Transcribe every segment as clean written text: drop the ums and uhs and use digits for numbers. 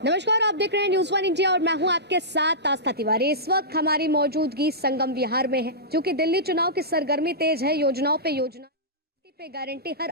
नमस्कार, आप देख रहे हैं न्यूज़ 1 इंडिया और मैं हूं आपके साथ आस्था तिवारी। इस वक्त हमारी मौजूदगी संगम विहार में है, क्योंकि दिल्ली चुनाव की सरगर्मी तेज है। योजनाओं पे गारंटी हर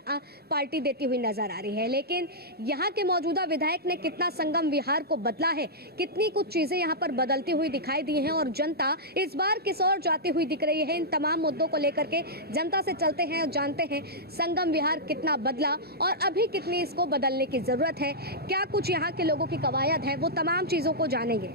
पार्टी देती हुई नजर आ रही है, लेकिन यहाँ के मौजूदा विधायक ने कितना संगम विहार को बदला है, कितनी कुछ चीजें यहाँ पर बदलती हुई दिखाई दी हैं और जनता इस बार किस ओर जाती हुई दिख रही है। इन तमाम मुद्दों को लेकर के जनता से चलते हैं और जानते हैं संगम विहार कितना बदला और अभी कितनी इसको बदलने की जरूरत है, क्या कुछ यहाँ के लोगों की कवायद है, वो तमाम चीजों को जानेंगे।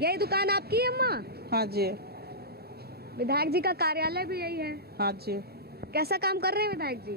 यही दुकान आपकी है अम्मा? हाँ जी। विधायक जी का कार्यालय भी यही है? हाँ जी। कैसा काम कर रहे हैं विधायक जी?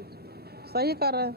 सही कर रहे हैं।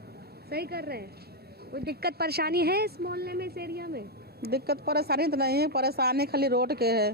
सही कर रहे हैं। कोई दिक्कत परेशानी है इस मोहल्ले में, इस एरिया में? दिक्कत परेशानी तो नहीं है, परेशानी खाली रोड के है।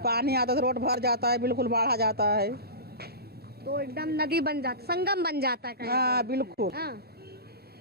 पानी आता तो रोड भर जाता है, बिल्कुल बाढ़ आ जाता है तो एकदम नदी बन जाता, संगम बन जाता है कहीं? हाँ बिल्कुल। हाँ,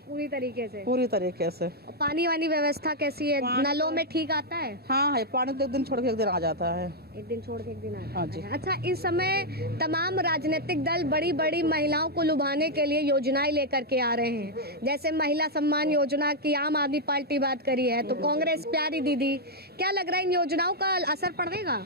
पूरी तरीके से? पूरी तरीके से। और पानी वानी व्यवस्था कैसी है? नलों में ठीक आता है? हाँ है, पानी तो एक दिन छोड़ के एक दिन आ जाता है। एक दिन छोड़ के एक दिन आता हाँ जी। है। अच्छा, इस समय तमाम राजनीतिक दल बड़ी बड़ी महिलाओं को लुभाने के लिए योजनाएं लेकर के आ रहे हैं, जैसे महिला सम्मान योजना की आम आदमी पार्टी बात करी है, तो कांग्रेस प्यारी दीदी। क्या लग रहा है इन योजनाओं का असर पड़ेगा?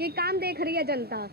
ये काम देख रही है जनता?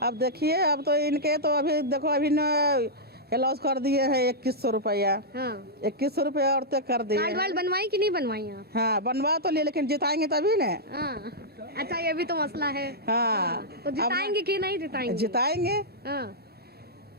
अब देखिए, अब तो इनके तो अभी देखो, अभी न लॉस कर दिए है 2100 रुपया। हाँ, 2100 रुपया और तक कर दिए। कार्ड वार्ड बनवाई कि नहीं बनवाई आप? हाँ बनवा तो लिए, लेकिन जिताएंगे तभी न। हाँ, अच्छा ये भी तो मसला है। हाँ तो जिताएंगे कि नहीं जिताएंगे? जिताएंगे। हाँ,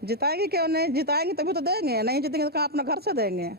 जिताएंगे क्यों नहीं, जिताएंगे तभी तो देंगे, नहीं जितेंगे तो कहाँ अपना घर से देंगे।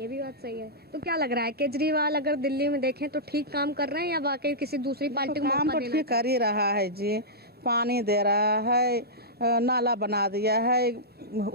ये भी बात सही है। तो क्या लग रहा है, केजरीवाल अगर दिल्ली में देखें तो ठीक काम कर रहे हैं या वाकई किसी दूसरी पार्टी को काम मौका तो देना ठीक कर ही रहा है जी। पानी दे रहा है, नाला बना दिया है,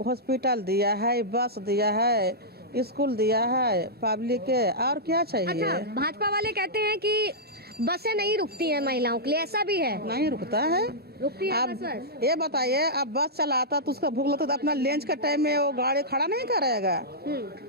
हॉस्पिटल दिया है, बस दिया है, स्कूल दिया है पब्लिक के, और क्या चाहिए। अच्छा, भाजपा वाले कहते हैं कि बसें नहीं रुकती हैं महिलाओं के लिए, ऐसा भी है? नहीं रुकता है। रुकती है अब बस? ये बताइए, अब बस चलाता तो उसका भूख लगता तो अपना लंच के टाइम में वो गाड़ी खड़ा नहीं करेगा।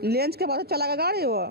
लंच के बाद चलाएगा गाड़ी वो।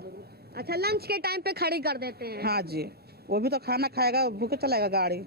अच्छा, लंच के टाइम पे खड़ी कर देते हैं? हाँ जी, वो भी तो खाना खाएगा, भूखे चलाएगा गाड़ी।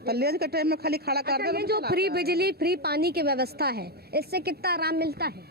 तो लंच के टाइम में खाली खड़ा कर अच्छा, ये जो फ्री बिजली फ्री पानी की व्यवस्था है, इससे कितना आराम मिलता है?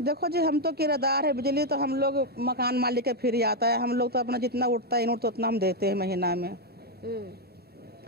देखो जी, हम तो किराएदार है, बिजली तो हम लोग मकान मालिक के फ्री आता है, हम लोग तो अपना जितना उठता है यूनिट तो उतना हम देते हैं महीना में।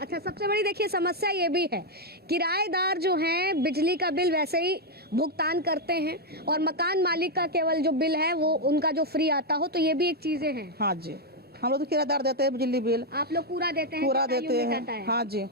अच्छा, सबसे बड़ी देखिए समस्या ये भी है, किराएदार जो हैं बिजली का बिल वैसे ही भुगतान करते हैं और मकान मालिक का केवल जो बिल है वो उनका जो फ्री आता हो, तो ये भी एक चीजें हैं। हाँ जी, हम लोग तो किराएदार देते हैं बिजली बिल। आप लोग पूरा देते हैं? पूरा देते आता हैं। है? हाँ जी।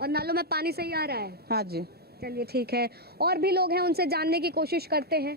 और नालों में पानी सही आ रहा है? हाँ जी। चलिए ठीक है। और भी लोग हैं, उनसे जानने की कोशिश करते हैं।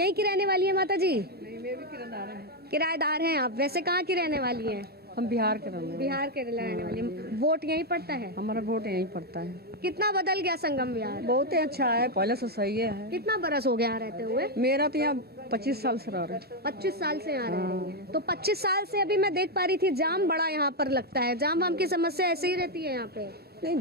यहीं की रहने वाली है माता जी? नहीं, मैं भी किराएदार हूँ। किराएदार हैं आप? वैसे कहाँ की रहने वाली हैं? हम बिहार के रहने। बिहार के रहने वाली हैं। वोट यहीं पड़ता है? हमारा वोट यहीं पड़ता है। कितना बदल गया संगम विहार? बहुत ही अच्छा है, पहले से सही है। कितना बरस हो गया यहाँ रहते हुए? मेरा तो यहाँ 25 साल से रह रहे। 25 साल से यहाँ रह रही हैं। तो 25 साल से अभी मैं देख पा रही थी जाम बड़ा यहाँ पर लगता है। जाम वाम की समस्या ऐसे ही रहती है यहाँ पे? नहीं,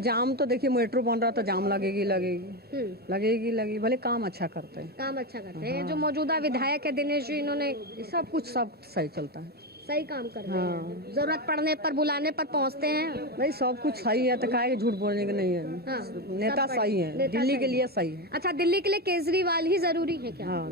जाम तो देखिए, मेट्रो बन रहा था, जाम लगेगी लगेगी, भले काम अच्छा करते हैं। काम अच्छा करते हैं। जो मौजूदा विधायक है दिनेश जी, इन्होंने सब कुछ सब सही चलता है। सही काम कर रहे हैं। जरूरत पड़ने पर बुलाने पर पहुँचते हैं। नहीं, सब कुछ सही है, तो काहे झूठ बोलने का नहीं है। हाँ, नेता सही है, दिल्ली के लिए सही है। अच्छा, दिल्ली के लिए केजरीवाल ही जरूरी है क्या? हाँ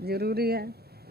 जरूरी है।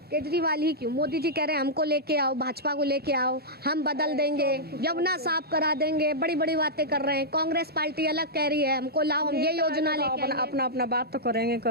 केजरीवाल ही क्यों? मोदी जी कह रहे हैं हमको लेके आओ, भाजपा को लेके आओ, हम बदल देंगे, यमुना साफ करा देंगे, बड़ी बड़ी बातें कर रहे हैं। कांग्रेस पार्टी अलग कह रही है हमको लाओ, हम ये योजना लेके अपना अपना बात तो करेंगे।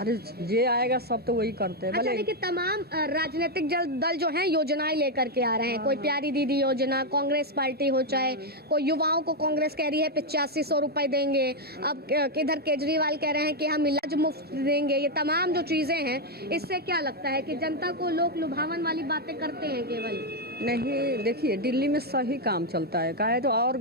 अरे जे आएगा सब तो वही करते हैं। अच्छा, देखिए तमाम राजनीतिक दल जो हैं योजनाएं लेकर के आ रहे हैं। कोई प्यारी दीदी योजना, कांग्रेस पार्टी हो, चाहे कोई युवाओं को कांग्रेस कह रही है 8500 रुपए देंगे। अब किधर केजरीवाल कह रहे हैं कि हम इलाज मुफ्त देंगे। ये तमाम जो चीजें हैं, इससे क्या लगता है कि जनता को लोग लुभावन वाली बातें करते हैं केवल? नहीं, देखिए दिल्ली में सही काम चलता है, काहे तो और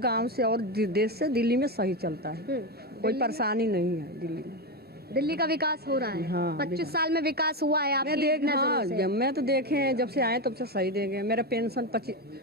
गांव से और देश से दिल्ली में सही चलता है। कोई परेशानी नहीं है दिल्ली में। दिल्ली का विकास हो रहा है। हाँ, 25 साल में विकास हुआ है आपकी नजरों से? मैं तो देखे हैं, जब से आए तब से सही देंगे। मेरा पेंशन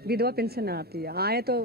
विधवा पेंशन आती है, आए तो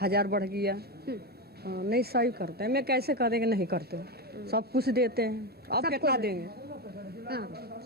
1000 बढ़ गया। नहीं सही करते हैं। मैं कैसे कह देंगे नहीं करते, सब कुछ देते हैं। अब कितना देंगे?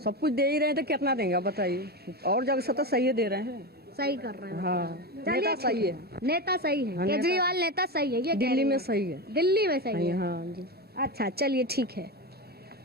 सब कुछ दे ही रहे हैं तो कितना देंगे बताइए। और जगह से तो सही दे रहे हैं, सही कर रहे हैं। हाँ, नेता सही है। नेता सही है, केजरीवाल नेता सही है, ये दिल्ली में सही है। दिल्ली में सही है। हाँ जी। अच्छा, चलिए ठीक है।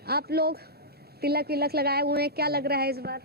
आप लोग तिलक विलक लगाए हुए हैं, क्या लग रहा है इस बार?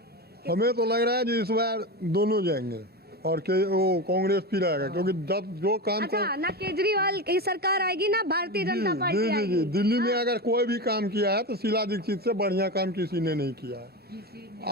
हमें तो लग रहा है कि इस बार दोनों जाएंगे और वो कांग्रेस फिर आएगा, क्योंकि जब जो काम अच्छा, ना केजरीवाल की सरकार आएगी ना भारतीय जनता पार्टी जी आएगी। दिल्ली में अगर कोई भी काम किया है तो शीला दीक्षित से बढ़िया काम किसी ने नहीं किया है।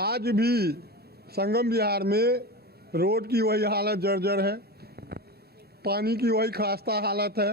आज भी संगम विहार में रोड की वही हालत जर्जर है, पानी की वही खस्ता हालत है।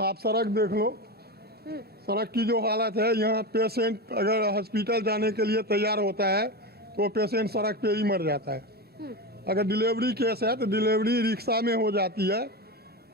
आप सड़क देख लो, सड़क की जो हालत है, यहाँ पेशेंट अगर हॉस्पिटल जाने के लिए तैयार होता है तो पेशेंट सड़क पे ही मर जाता है। अगर डिलीवरी केस है तो डिलीवरी रिक्शा में हो जाती है,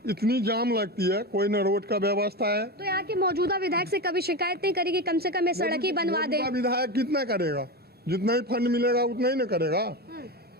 इतनी जाम लगती है, कोई न रोड का व्यवस्था है। तो यहाँ के मौजूदा विधायक से कभी शिकायत नहीं करी कि कम से कम ये सड़क ही बनवा दे? मौजूदा विधायक कितना करेगा? जितना ही फंड मिलेगा उतना ही न करेगा।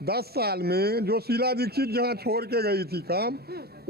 10 साल में जो शीला दीक्षित जहाँ छोड़ के गई थी काम,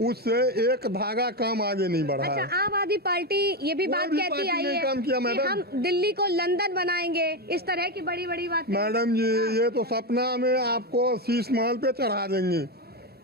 उससे एक धागा काम आगे नहीं बढ़ा है। अच्छा, आम आदमी पार्टी ये भी बात कहती आई है काम किया कि मैडम। हम दिल्ली को लंदन बनाएंगे, इस तरह की बड़ी बड़ी बातें। मैडम जी, ये तो सपना में आपको शीश महल पे चढ़ा देंगे,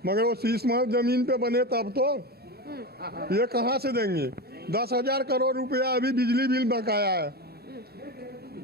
मगर वो शीश महल जमीन पे बने तब तो। ये कहाँ से देंगे? 10,000 करोड़ रुपया अभी बिजली बिल बकाया है,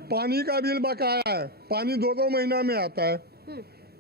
पानी का बिल बकाया है, पानी 2-2 महीना में आता है।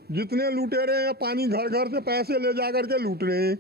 जितने लुटेरे हैं पानी घर घर से पैसे ले जा करके लूट रहे हैं,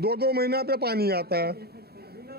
2-2 महीना पे पानी आता है,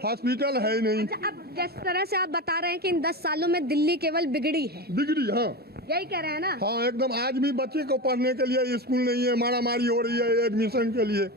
हॉस्पिटल है ही नहीं। अच्छा, अब जिस तरह से आप बता रहे हैं कि इन 10 सालों में दिल्ली केवल बिगड़ी है, बिगड़ी, हाँ यही कह रहे हैं ना? हाँ एकदम। आज भी बच्चे को पढ़ने के लिए स्कूल नहीं है, मारामारी हो रही है एडमिशन के लिए।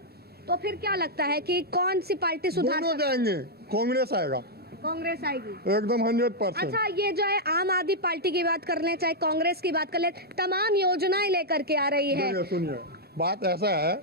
तो फिर क्या लगता है कि कौन सी पार्टी सुधार? दोनों जाएंगे, कांग्रेस आएगा कांग्रेस आएगी एकदम 100%। अच्छा, ये जो है आम आदमी पार्टी की बात कर लें चाहे कांग्रेस की बात कर लें, तमाम योजनाएं लेकर के आ रही है। सुनिए, बात ऐसा है,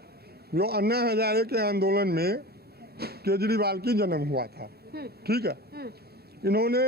जो अन्ना हजारे के आंदोलन में केजरीवाल की जन्म हुआ था, ठीक है। इन्होंने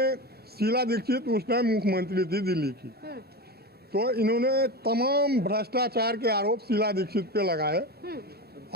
शीला दीक्षित उस टाइम मुख्यमंत्री थी दिल्ली की, तो इन्होंने तमाम भ्रष्टाचार के आरोप शीला दीक्षित पे लगाए।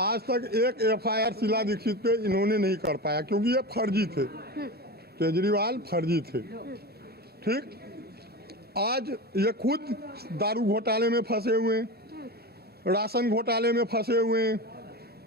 आज तक एक FIR शीला दीक्षित पे इन्होंने नहीं कर पाया, क्योंकि ये फर्जी थे, केजरीवाल फर्जी थे, ठीक। आज ये खुद दारू घोटाले में फंसे हुए हैं, राशन घोटाले में फंसे हुए हैं।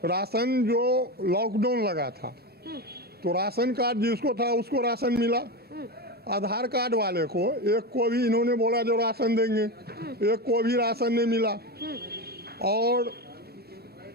राशन जो लॉकडाउन लगा था तो राशन कार्ड जिसको था उसको राशन मिला, आधार कार्ड वाले को एक को भी इन्होंने बोला जो राशन देंगे, एक को भी राशन नहीं मिला। और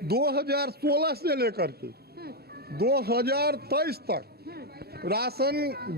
2016 से लेकर के 2023 तक राशन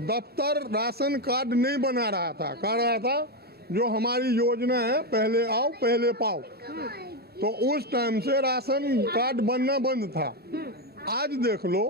दफ्तर राशन कार्ड नहीं बना रहा था, कह रहा था जो हमारी योजना है पहले आओ पहले पाओ। तो उस टाइम से राशन कार्ड बनना बंद था। आज देख लो,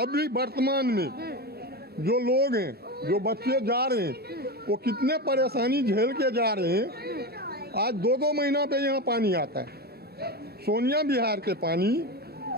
अभी वर्तमान में जो लोग हैं, जो बच्चे जा रहे हैं, वो कितने परेशानी झेल के जा रहे हैं। आज 2-2 महीना पे यहाँ पानी आता है। सोनिया विहार के पानी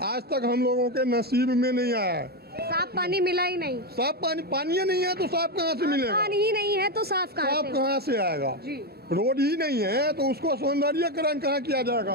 आज तक हम लोगों के नसीब में नहीं आया है। साफ पानी मिला ही नहीं। साफ पानी नहीं है तो साफ कहाँ से मिलेगा? पानी ही नहीं है तो साफ कहाँ से आएगा? जी। रोड ही नहीं है तो उसको सौंदर्यीकरण कहाँ किया जाएगा?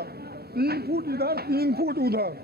3 फुट इधर 3 फुट उधर,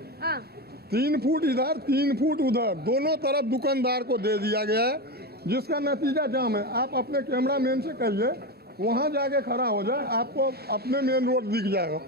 3 फुट इधर 3 फुट उधर, दोनों तरफ दुकानदार को दे दिया गया है, जिसका नतीजा जाम है। आप अपने कैमरा मैन से कहिए वहाँ जाके खड़ा हो जाए, आपको अपने मेन रोड दिख जाएगा।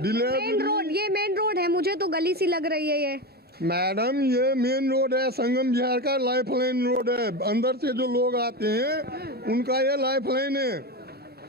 मेन रोड, ये मेन रोड है, मुझे तो गली सी लग रही है ये। मैडम ये मेन रोड है, संगम विहार का लाइफ लाइन रोड है। अंदर से जो लोग आते हैं उनका ये लाइफ लाइन है।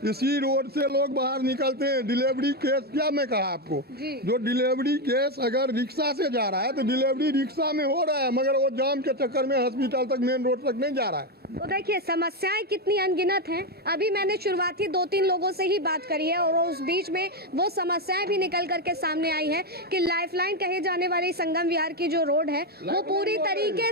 इसी रोड से लोग बाहर निकलते हैं। डिलीवरी केस, क्या मैं कहा आपको, जो डिलीवरी केस अगर रिक्शा से जा रहा है तो डिलीवरी रिक्शा में हो रहा है, मगर वो जाम के चक्कर में हॉस्पिटल तक मेन रोड तक नहीं जा रहा है। तो देखिए समस्याएं कितनी अनगिनत हैं। अभी मैंने शुरुआती 2-3 लोगों से ही बात करी है और उस बीच में वो समस्याएं भी निकल करके सामने आई है कि लाइफलाइन कहे जाने वाली संगम विहार की जो रोड है वो पूरी तरीके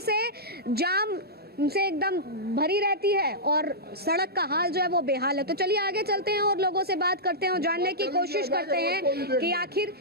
से जाम से एकदम भरी रहती है और सड़क का हाल जो है वो बेहाल है। तो चलिए आगे चलते हैं और लोगों से बात करते हैं और जानने की कोशिश करते हैं कि आखिर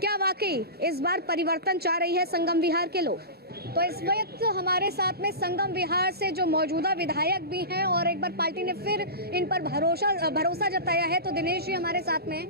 क्या वाकई इस बार परिवर्तन चाह रही है संगम विहार के लोग। तो इस वक्त हमारे साथ में संगम विहार से जो मौजूदा विधायक भी हैं और एक बार पार्टी ने फिर इन पर भरोसा जताया है, तो दिनेश जी हमारे साथ में हैं।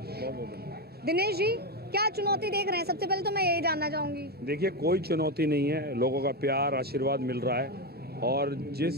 दिनेश जी, क्या चुनौती देख रहे हैं? सबसे पहले तो मैं यही जानना चाहूंगी। देखिए, कोई चुनौती नहीं है, लोगों का प्यार आशीर्वाद मिल रहा है और जिस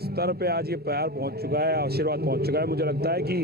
स्तर पे आज ये प्यार पहुंच चुका है, आशीर्वाद पहुंच चुका है, मुझे लगता है कि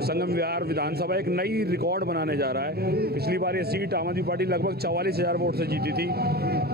संगम विहार विधानसभा एक नई रिकॉर्ड बनाने जा रहा है। पिछली बार ये सीट आम आदमी पार्टी लगभग 44,000 वोट से जीती थी,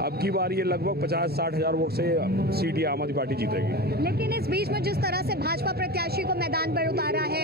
अब की बार ये लगभग 50-60 हज़ार वोट से सीट ये आम आदमी पार्टी जीतेगी। लेकिन इस बीच बीच में जिस तरह से भाजपा प्रत्याशी को मैदान पर उतारा है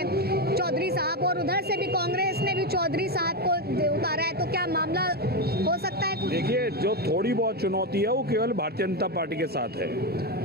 चौधरी साहब, और उधर से भी कांग्रेस ने भी चौधरी साहब को उतारा है, तो क्या मामला हो सकता है कुछ? देखिए, जो थोड़ी बहुत चुनौती है वो केवल भारतीय जनता पार्टी के साथ है।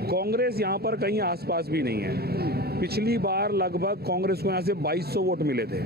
कांग्रेस यहाँ पर कहीं आसपास भी नहीं है। पिछली बार लगभग कांग्रेस को यहाँ से 2200 वोट मिले थे।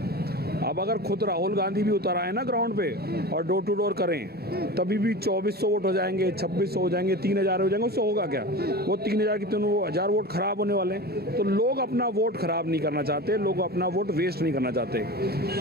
अब अगर खुद राहुल गांधी भी उतर आए ना ग्राउंड पे और डोर टू डोर करें, तभी भी 2400 वोट हो जाएंगे, 2600 हो जाएंगे, 3000 हो जाएंगे। उससे होगा क्या? वो 3000 कितने, वो 1000 वोट खराब होने वाले हैं। तो लोग अपना वोट खराब नहीं करना चाहते, लोग अपना वोट वेस्ट नहीं करना चाहते।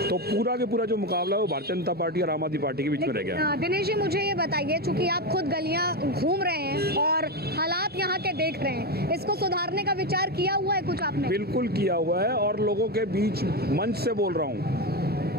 तो पूरा के पूरा जो मुकाबला है वो भारतीय जनता पार्टी और आम आदमी पार्टी के बीच में रह गया। दिनेश जी, मुझे ये बताइए, चूंकि आप खुद गलियां घूम रहे हैं और हालात यहाँ के देख रहे हैं, इसको सुधारने का विचार किया हुआ है कुछ आपने? बिल्कुल किया हुआ है, और लोगों के बीच मंच से बोल रहा हूँ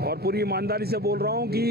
और पूरी ईमानदारी से बोल रहा हूँ कि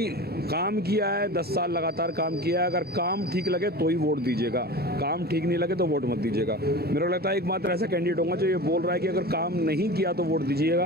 काम किया है, 10 साल लगातार काम किया है। अगर काम ठीक लगे तो ही वोट दीजिएगा, काम ठीक नहीं लगे तो वोट मत दीजिएगा। मेरे को लगता है एकमात्र ऐसा कैंडिडेट होगा जो ये बोल रहा है कि अगर काम नहीं किया तो वोट दीजिएगा।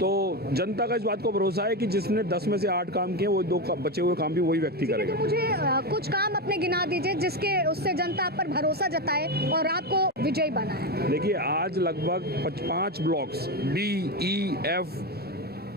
तो जनता का इस बात को भरोसा है कि जिसने 10 में से 8 काम किए, वो 2 बचे हुए काम भी वही व्यक्ति करेगा। तो मुझे कुछ काम अपने गिना दीजिए जिसके उससे जनता पर भरोसा जताए और आपको विजयी बनाए। देखिए, आज लगभग 5 blocks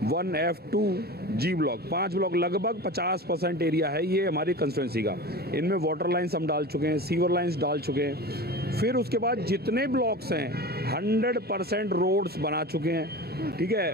DEF1F2 G block, 5 block, लगभग 50% एरिया है ये हमारी कंस्टिट्यूंसी का। इनमें वाटर लाइन्स हम डाल चुके हैं, सीवर लाइन्स डाल चुके हैं। फिर उसके बाद जितने ब्लॉक्स हैं 100% रोड्स बना चुके हैं, ठीक है।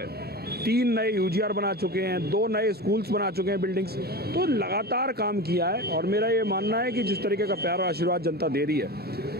3 नए UGR बना चुके हैं, 2 नए स्कूल्स बना चुके हैं, बिल्डिंग्स। तो लगातार काम किया है, और मेरा ये मानना है कि जिस तरीके का प्यार और आशीर्वाद जनता दे रही है,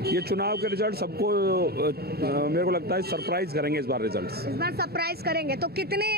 ये चुनाव के रिजल्ट सबको मेरे को लगता है सरप्राइज करेंगे। इस बार सरप्राइज करेंगे। तो कितने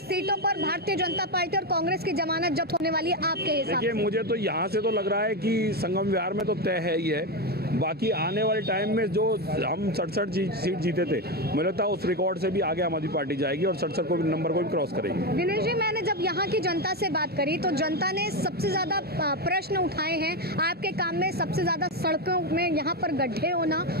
सीटों पर भारतीय जनता पार्टी और कांग्रेस की जमानत जब्त होने वाली है आपके हिसाब से? देखिए, मुझे तो यहाँ से तो लग रहा है कि संगम विहार में तो तय है ही है। बाकी आने वाले टाइम में जो हम 67 सीट जीते थे, मुझे लगता है उस रिकॉर्ड से भी आगे आम आदमी पार्टी जाएगी और 67 को भी नंबर को भी क्रॉस करेगी। दिनेश जी, मैंने जब यहाँ की जनता से बात करी तो जनता ने सबसे ज्यादा प्रश्न उठाए हैं आपके काम में। सबसे ज्यादा सड़कों में यहाँ पर गड्ढे होना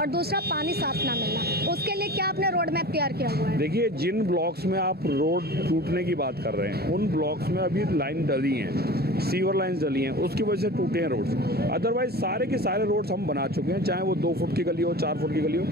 और दूसरा पानी साफ ना मिलना। उसके लिए क्या आपने रोड मैप तैयार किया हुआ है? देखिए, जिन ब्लॉक्स में आप रोड टूटने की बात कर रहे हैं, उन ब्लॉक्स में अभी लाइन डली हैं, सीवर लाइन्स डली हैं, उसकी वजह से टूटे हैं रोड्स। अदरवाइज सारे के सारे रोड्स हम बना चुके हैं, चाहे वो 2 फुट की गली हो, 4 फुट की गली हो।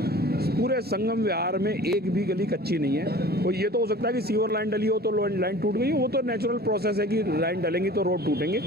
पूरे संगम विहार में एक भी गली कच्ची नहीं है। तो ये तो हो सकता है कि सीवर लाइन डली हो तो लाइन टूट गई, वो तो नेचुरल प्रोसेस है कि लाइन डलेंगी तो रोड टूटेंगे।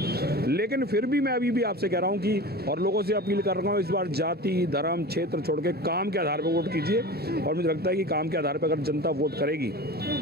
लेकिन फिर भी मैं अभी भी आपसे कह रहा हूँ कि, और लोगों से अपील कर रहा हूँ, इस बार जाति धर्म क्षेत्र छोड़ के काम के आधार पर वोट कीजिए। और मुझे लगता है कि काम के आधार पर अगर जनता वोट करेगी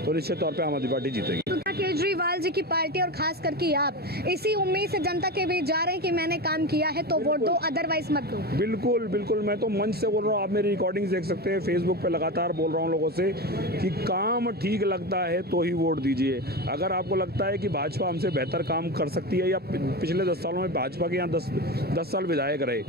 तो निश्चित तौर पर आम आदमी पार्टी जीतेगी। केजरीवाल जी की पार्टी और खास करके आप इसी उम्मीद से जनता के बीच जा रहे हैं कि मैंने काम किया है तो वोट दो, अदरवाइज मत दो। बिल्कुल बिल्कुल, मैं तो मंच से बोल रहा हूँ, आप मेरी रिकॉर्डिंग्स देख सकते हैं, फेसबुक पे लगातार बोल रहा हूँ लोगों से कि काम ठीक लगता है तो ही वोट दीजिए। अगर आपको लगता है कि भाजपा हमसे बेहतर काम कर सकती है, या पिछले 10 सालों में भाजपा के यहाँ 10 साल विधायक रहे,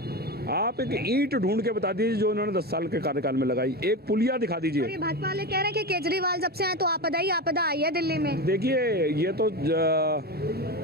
आप एक ईंट ढूंढ के बता दीजिए जो इन्होंने 10 साल के कार्यकाल में लगाई, एक पुलिया दिखा दीजिए। भाजपा वाले कह रहे हैं कि केजरीवाल जब से आए तो आपदा आई है दिल्ली में। देखिए, ये तो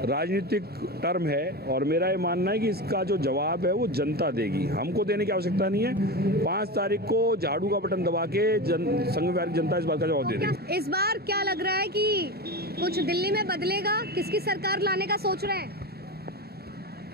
राजनीतिक टर्म है, और मेरा ये मानना है कि इसका जो जवाब है वो जनता देगी, हमको देने की आवश्यकता नहीं है। 5 तारीख को झाड़ू का बटन दबा के संघ विहार की जनता इस बात का जवाब दे देगी। इस बार क्या लग रहा है कि कुछ दिल्ली में बदलेगा? किसकी सरकार लाने का सोच रहे हैं?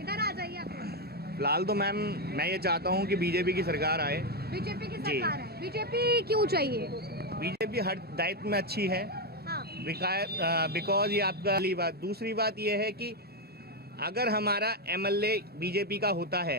इधर आ जाइए। फिलहाल तो मैम मैं ये चाहता हूँ कि बीजेपी की सरकार आए। बीजेपी की सरकार है। बीजेपी क्यों चाहिए? बीजेपी हर दायित्व में अच्छी है, बिकॉज ये आपका पहली बात। दूसरी बात ये है कि अगर हमारा MLA बीजेपी का होता है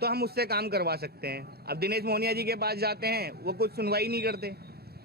तो हम उससे काम करवा सकते हैं। अब दिनेश मोहनिया जी के पास जाते हैं, वो कुछ सुनवाई नहीं करते,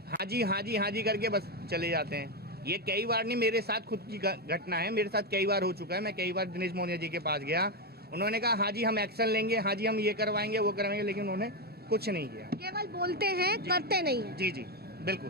हाँ जी हाँ जी हाँ जी करके बस चले जाते हैं। ये कई बार नहीं, मेरे साथ खुद की घटना है, मेरे साथ कई बार हो चुका है। मैं कई बार दिनेश मोहनिया जी के पास गया, उन्होंने कहा हाँ जी हम एक्शन लेंगे, हाँ जी हम ये करवाएंगे वो करवाएंगे, लेकिन उन्होंने कुछ नहीं किया। केवल बोलते हैं, करते नहीं है। जी जी बिल्कुल।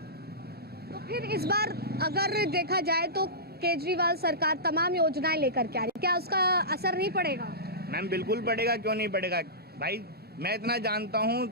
तो फिर इस बार अगर देखा जाए तो केजरीवाल सरकार तमाम योजनाएं लेकर के आ रही, क्या उसका असर नहीं पड़ेगा? मैम बिल्कुल पड़ेगा, क्यों नहीं पड़ेगा भाई। मैं इतना जानता हूँ,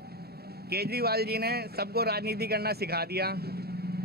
केजरीवाल जी ने सबको राजनीति करना सिखा दिया,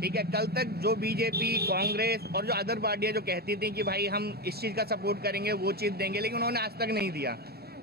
ठीक है। कल तक जो बीजेपी, कांग्रेस और जो अदर पार्टियां जो कहती थी कि भाई हम इस चीज़ का सपोर्ट करेंगे, वो चीज़ देंगे, लेकिन उन्होंने आज तक नहीं दिया।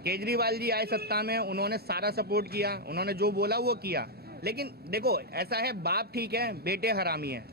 केजरीवाल जी आए सत्ता में, उन्होंने सारा सपोर्ट किया, उन्होंने जो बोला वो किया। लेकिन देखो ऐसा है, बाप ठीक है बेटे हरामी है,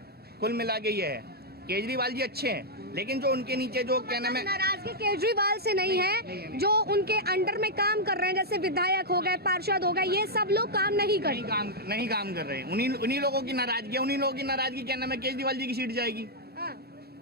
कुल मिला के ये है। केजरीवाल जी अच्छे हैं, लेकिन जो उनके नीचे जो क्या नाम है, नाराजगी केजरीवाल से नहीं है, जो उनके अंडर में काम कर रहे हैं जैसे विधायक हो गए, पार्षद हो गए, ये सब लोग काम नहीं करते। नहीं काम कर रहे हैं। उन्हीं लोगों की नाराजगी है, उन्हीं लोगों की नाराजगी क्या नाम है, केजरीवाल जी की सीट जाएगी। हाँ।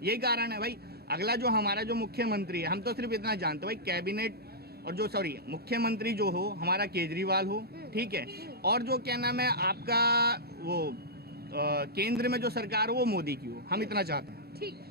यही कारण है भाई। अगला जो हमारा जो मुख्यमंत्री है, हम तो सिर्फ इतना जानते हैं भाई, कैबिनेट और जो मुख्यमंत्री जो हो हमारा केजरीवाल हो, ठीक है, और जो क्या नाम है आपका वो केंद्र में जो सरकार हो वो मोदी की हो, हम इतना चाहते हैं।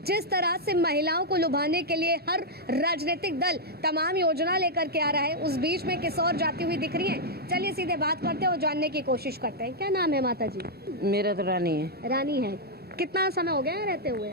जिस तरह से महिलाओं को लुभाने के लिए हर राजनीतिक दल तमाम योजना लेकर के आ रहा है, उस बीच में किस और जाती हुई दिख रही है। चलिए सीधे बात करते हैं और जानने की कोशिश करते हैं। क्या नाम है माता जी? मेरा तो रानी है। रानी है। कितना समय हो गया यहाँ रहते हुए?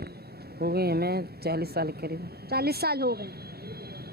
हो गई है मैं 40 साल के करीब। 40 साल हो गए।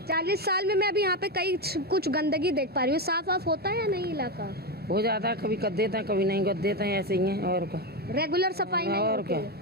40 साल में मैं अभी यहाँ पे कई कुछ गंदगी देख पा रही हूँ। साफ वाफ होता है या नहीं इलाका? हो जाता है, कभी कर देते हैं कभी नहीं कर देते हैं, ऐसे ही है। और क्या, रेगुलर सफाई नहीं और होती क्या, है?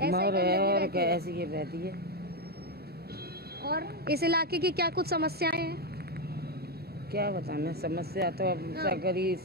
ऐसे ही और गंदगी रहती क्या है। ऐसी ही रहती है। और इस इलाके की क्या कुछ समस्याएं हैं? क्या बताने, समस्या तो अब हाँ। गरीब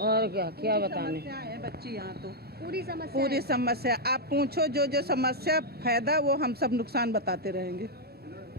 और क्या क्या बताने। है बच्ची यहाँ तो पूरी समस्या पूरी है। समस्या आप पूछो, जो समस्या फायदा वो हम सब नुकसान बताते रहेंगे।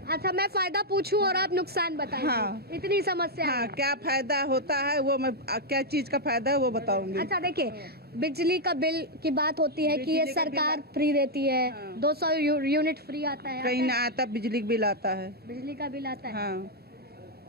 अच्छा, मैं फायदा पूछूं और आप नुकसान बताएं। हाँ। इतनी समस्या हाँ, है। क्या फायदा होता है वो मैं क्या चीज का फायदा है वो बताऊंगी। अच्छा देखिए, बिजली का बिल की बात होती है कि ये बिजली का बिल सरकार फ्री देती है। हाँ। 200 यूनिट फ्री आता है। कहीं ना आता बिजली का बिल आता है। बिजली का बिल आता है। हाँ,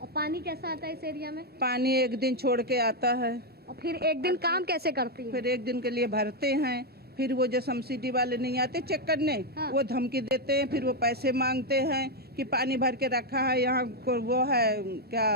और पानी कैसा आता है इस एरिया में? पानी एक दिन छोड़ के आता है, और फिर एक दिन काम कैसे करती है? फिर एक दिन के लिए भरते हैं, फिर वो जो सब्सिडी वाले नहीं आते चेक करने, हाँ। वो धमकी देते हैं, फिर वो पैसे मांगते हैं कि पानी भर के रखा है यहाँ को, वो है क्या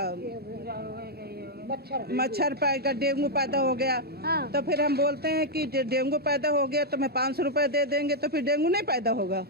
मच्छर पैदा, डेंगू पैदा हो गया। हाँ। तो फिर हम बोलते हैं कि डेंगू पैदा हो गया तो मैं 500 रुपए दे देंगे, तो फिर डेंगू नहीं पैदा होगा।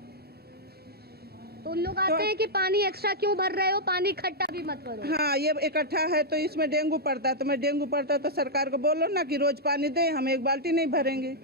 तो उन लोग आते हैं कि पानी एक्स्ट्रा क्यों भर रहे हो, पानी इकट्ठा भी मत करो। हाँ, ये इकट्ठा है तो इसमें डेंगू पड़ता है, तो मैं डेंगू पड़ता है तो सरकार को बोलो ना कि रोज पानी दे, हम एक बाल्टी नहीं भरेंगे।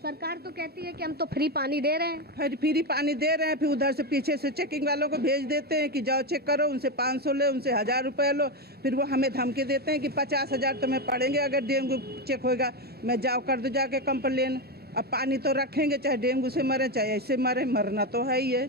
सरकार तो कहती है कि हम तो फ्री पानी दे रहे हैं। फिर फ्री पानी दे रहे हैं, फिर उधर से पीछे से चेकिंग वालों को भेज देते हैं कि जाओ चेक करो, उनसे 500 लो, उनसे 1000 रुपए लो, फिर वो हमें धमकी देते हैं कि 50,000 तुम्हें पड़ेंगे अगर डेंगू चेक होगा। मैं जाओ कर दो जाके कंप्लेन। अब पानी तो रखेंगे, चाहे डेंगू से मरे चाहे ऐसे मरे, मरना तो है ही है।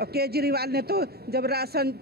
और केजरीवाल ने तो जब राशन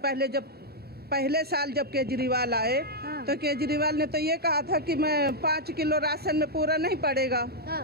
पहले साल जब केजरीवाल आए, हाँ। तो केजरीवाल ने तो ये कहा था कि मैं 5 किलो राशन में पूरा नहीं पड़ेगा हाँ।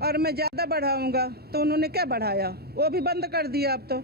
और मैं ज्यादा बढ़ाऊंगा, तो उन्होंने क्या बढ़ाया, वो भी बंद कर दिया। अब तो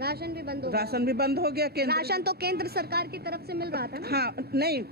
राशन भी बंद हो गया। राशन भी बंद हो गया। केंद्र राशन तो केंद्र सरकार की तरफ से मिल रहा था ना? हाँ, नहीं,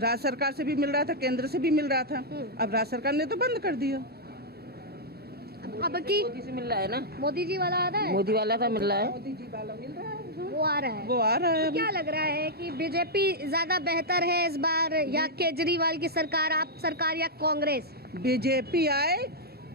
राज्य सरकार से भी मिल रहा था, केंद्र से भी मिल रहा था। अब राज्य सरकार ने तो बंद कर दिया। अब की मोदी से मिल रहा है ना, मोदी जी वाला आ रहा है, मोदी वाला था मिल रहा है। वो आ रहा है। वो आ रहा है। क्या लग रहा है कि बीजेपी ज्यादा बेहतर है इस बार, या केजरीवाल की सरकार, आप सरकार, या कांग्रेस? बीजेपी आए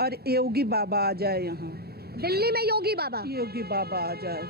और योगी बाबा आ जाए यहाँ, दिल्ली में योगी बाबा, योगी बाबा आ जाए,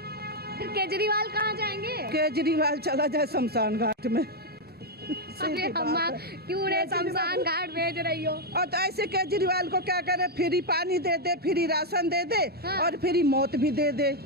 फिर केजरीवाल कहाँ जाएंगे? केजरीवाल चला जाए शमशान घाट में। अरे अम्मा, क्यों रे शमशान घाट भेज रही हो? और तो ऐसे केजरीवाल को क्या करे, फ्री पानी दे दे, फ्री राशन दे दे, हाँ। और फ्री मौत भी दे दे।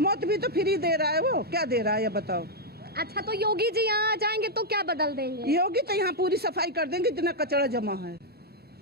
मौत भी तो फ्री दे रहा है, वो क्या दे रहा है ये बताओ। अच्छा, तो योगी जी यहाँ आ जाएंगे तो क्या बदल देंगे? योगी तो यहाँ पूरी सफाई कर देंगे, जितना कचरा जमा है।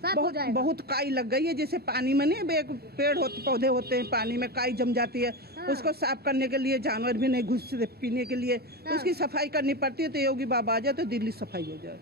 सब हो जाएगा। बहुत काई लग गई है, जैसे पानी में नहीं एक पेड़ होते पौधे होते हैं, पानी में काई जम जाती है, हाँ। उसको साफ करने के लिए जानवर भी नहीं घुसते पीने के लिए, तो हाँ। उसकी सफाई करनी पड़ती है। तो योगी बाबा आ जाए तो दिल्ली सफाई हो जाए।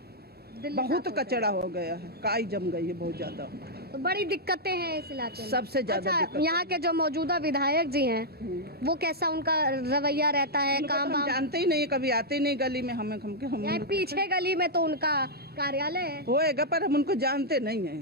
दिल्ली बहुत साफ हो कचरा हो गया है, काई जम गई है बहुत ज्यादा, जाएगा। तो बड़ी दिक्कतें हैं इस इलाके में। सबसे ज्यादा अच्छा, दिक्कत। यहाँ के जो मौजूदा विधायक जी हैं, वो कैसा उनका रवैया रहता है? उनको तो काम हम वाम? जानते ही नहीं, कभी आते ही नहीं गली में, हम यहाँ पीछे गली में तो उनका कार्यालय है, होएगा, पर हम उनको जानते नहीं है।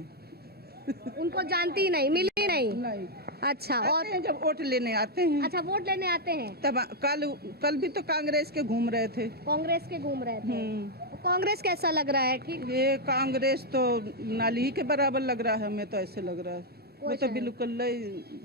उनको जानती ही नहीं, मिली नहीं। नहीं, अच्छा, और आते हैं जब वोट लेने आते हैं, अच्छा, वोट लेने आते हैं। तब कल भी तो कांग्रेस के घूम रहे थे। कांग्रेस के घूम रहे थे। हम्म। कांग्रेस कैसा लग रहा है? ठीक ये कांग्रेस तो नाली ही के बराबर लग रहा है, हमें तो ऐसे लग रहा है। वो तो बिल्कुल ही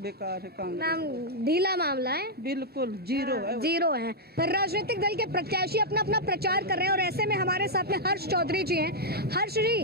बेकार है कांग्रेस, नाम ढीला मामला है, बिल्कुल जीरो है। जीरो है। राजनीतिक दल के प्रत्याशी अपना अपना प्रचार कर रहे हैं और ऐसे में हमारे साथ में हर्ष चौधरी जी हैं। हर्ष जी,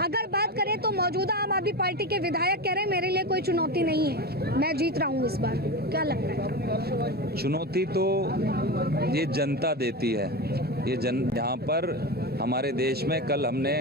अगर बात करें तो मौजूदा आम आदमी पार्टी के विधायक कह रहे हैं मेरे लिए कोई चुनौती नहीं है, मैं जीत रहा हूँ इस बार, क्या लगता है? चुनौती तो ये जनता देती है। ये यहाँ पर हमारे देश में कल हमने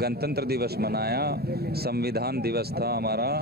गणतंत्र दिवस मनाया, संविधान दिवस था हमारा।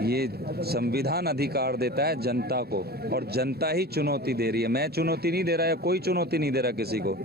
ये संविधान अधिकार देता है जनता को और जनता ही चुनौती दे रही है। मैं चुनौती नहीं दे रहा है, कोई चुनौती नहीं दे रहा किसी को।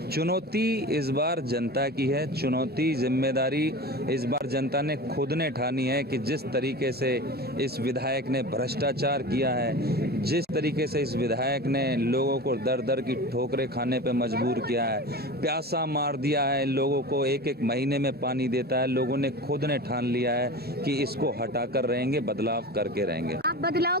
चुनौती इस बार जनता की है। चुनौती, जिम्मेदारी इस बार जनता ने खुद ने ठानी है कि जिस तरीके से इस विधायक ने भ्रष्टाचार किया है, जिस तरीके से इस विधायक ने लोगों को दर दर की ठोकरें खाने पे मजबूर किया है, प्यासा मार दिया है लोगों को, एक एक महीने में पानी देता है। लोगों ने खुद ने ठान लिया है कि इसको हटाकर रहेंगे, बदलाव करके रहेंगे। आप बदलाव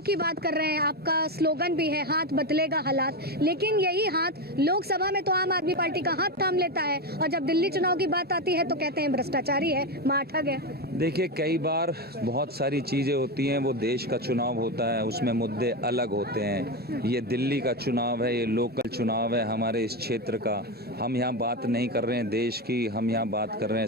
की बात कर रहे हैं, आपका स्लोगन भी है हाथ बदलेगा हालात, लेकिन यही हाथ लोकसभा में तो आम आदमी पार्टी का हाथ थाम लेता है और जब दिल्ली चुनाव की बात आती है तो कहते हैं भ्रष्टाचारी है, माठा गया। देखिए, कई बार बहुत सारी चीजें होती हैं, वो देश का चुनाव होता है, उसमें मुद्दे अलग होते हैं। ये दिल्ली का चुनाव है, ये लोकल चुनाव है हमारे इस क्षेत्र का। हम यहाँ बात नहीं कर रहे हैं देश की, हम यहाँ बात कर रहे हैं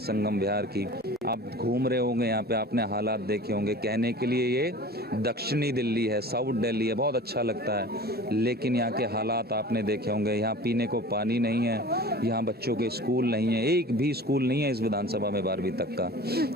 संगम विहार की। आप घूम रहे होंगे यहाँ पे, आपने हालात देखे होंगे। कहने के लिए ये दक्षिणी दिल्ली है, साउथ दिल्ली है, बहुत अच्छा लगता है, लेकिन यहाँ के हालात आपने देखे होंगे। यहाँ पीने को पानी नहीं है, यहाँ बच्चों के स्कूल नहीं है, एक भी स्कूल नहीं है इस विधानसभा में 12वीं तक का।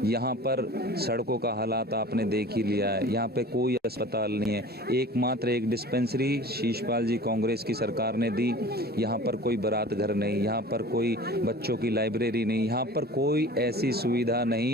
यहाँ पर सड़कों का हालात आपने देख ही लिया है। यहाँ पे कोई अस्पताल नहीं है, एकमात्र एक डिस्पेंसरी शीशपाल जी कांग्रेस की सरकार ने दी। यहाँ पर कोई बारात घर नहीं, यहाँ पर कोई बच्चों की लाइब्रेरी नहीं, यहाँ पर कोई ऐसी सुविधा नहीं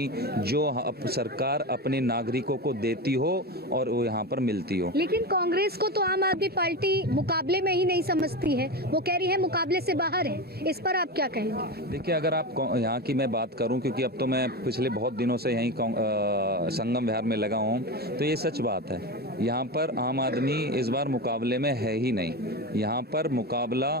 जो सरकार अपने नागरिकों को देती हो और वो यहाँ पर मिलती हो। लेकिन कांग्रेस को तो आम आदमी पार्टी मुकाबले में ही नहीं समझती है, वो कह रही है मुकाबले से बाहर है। इस पर आप क्या कहेंगे? देखिए, अगर आप यहाँ की मैं बात करूँ, क्योंकि अब तो मैं पिछले बहुत दिनों से यहीं संगम विहार में लगा हूँ, तो ये सच बात है। यहाँ पर आम आदमी इस बार मुकाबले में है ही नहीं। यहाँ पर मुकाबला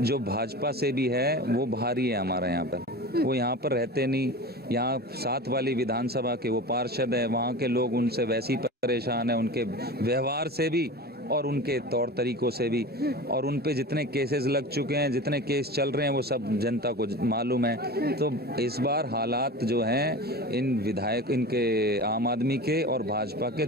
जो भाजपा से भी है वो भारी है हमारे यहाँ पर। वो यहाँ पर रहते नहीं, यहाँ 7 वाली विधानसभा के वो पार्षद है, वहाँ के लोग उनसे वैसे ही परेशान है, उनके व्यवहार से भी और उनके तौर तरीकों से भी, और उन पे जितने केसेस लग चुके हैं, जितने केस चल रहे हैं, वो सब जनता को मालूम है। तो इस बार हालात जो हैं इन विधायक, इनके आम आदमी के और भाजपा के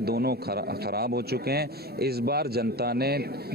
दोनों खराब हो चुके हैं। इस बार जनता ने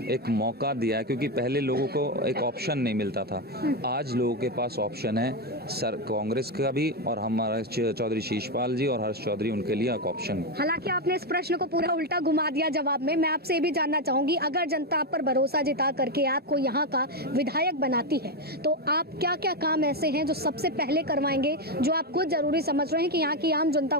एक मौका दिया, क्योंकि पहले लोगों को एक ऑप्शन नहीं मिलता था, आज लोगों के पास ऑप्शन है। सर कांग्रेस का भी और हमारा चौधरी शीशपाल जी और हर्ष चौधरी, उनके लिए एक ऑप्शन। हालांकि आपने इस प्रश्न को पूरा उल्टा घुमा दिया जवाब में। मैं आपसे भी जानना चाहूंगी, अगर जनता आप पर भरोसा जता करके आपको यहाँ का विधायक बनाती है, तो आप क्या क्या काम ऐसे हैं जो सबसे पहले करवाएंगे, जो आप खुद जरूरी समझ रहे हैं कि यहाँ की आम जनता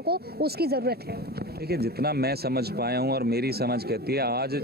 को उसकी जरूरत है? देखिए, जितना मैं समझ पाया हूँ और मेरी समझ कहती है, आज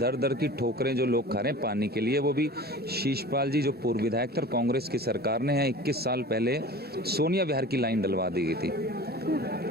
दर दर की ठोकरें जो लोग खा रहे हैं पानी के लिए, वो भी शीशपाल जी जो पूर्व विधायक थे, कांग्रेस की सरकार ने 21 साल पहले सोनिया विहार की लाइन डलवा दी गई थी।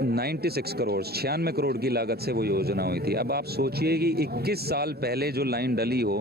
96 करोड़ 96 करोड़ की लागत से वो योजना हुई थी। अब आप सोचिए कि 21 साल पहले जो लाइन डली हो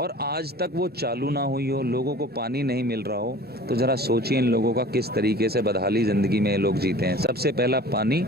और आज तक वो चालू ना हुई हो, लोगों को पानी नहीं मिल रहा हो, तो जरा सोचिए इन लोगों का किस तरीके से बदहाली जिंदगी में लोग जीते हैं। सबसे पहला पानी,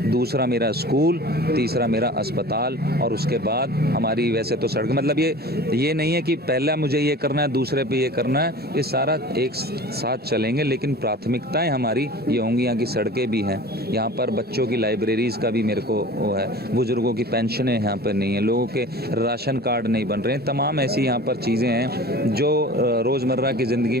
दूसरा मेरा स्कूल, तीसरा मेरा अस्पताल, और उसके बाद हमारी वैसे तो सड़क, मतलब ये नहीं है कि पहला मुझे ये करना है दूसरे पे ये करना है, ये सारा एक साथ चलेंगे, लेकिन प्राथमिकताएं हमारी ये होंगी। यहाँ की सड़कें भी हैं, यहाँ पर बच्चों की लाइब्रेरीज का भी मेरे को वो है, बुजुर्गों की पेंशनें यहाँ पर नहीं है, लोगों के राशन कार्ड नहीं बन रहे हैं, तमाम ऐसी यहाँ पर चीज़ें हैं जो रोज़मर्रा की ज़िंदगी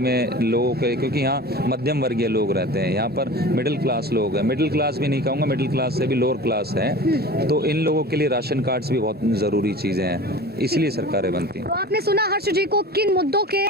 में लोगों के, क्योंकि यहाँ मध्यम वर्गीय लोग रहते हैं, यहाँ पर मिडिल क्लास लोग हैं, मिडिल क्लास भी नहीं कहूँगा, मिडिल क्लास से भी लोअर क्लास है, तो इन लोगों के लिए राशन कार्ड्स भी बहुत ज़रूरी चीज़ें हैं, इसलिए सरकारें बनती हैं। तो आपने सुना हर्ष जी को किन मुद्दों के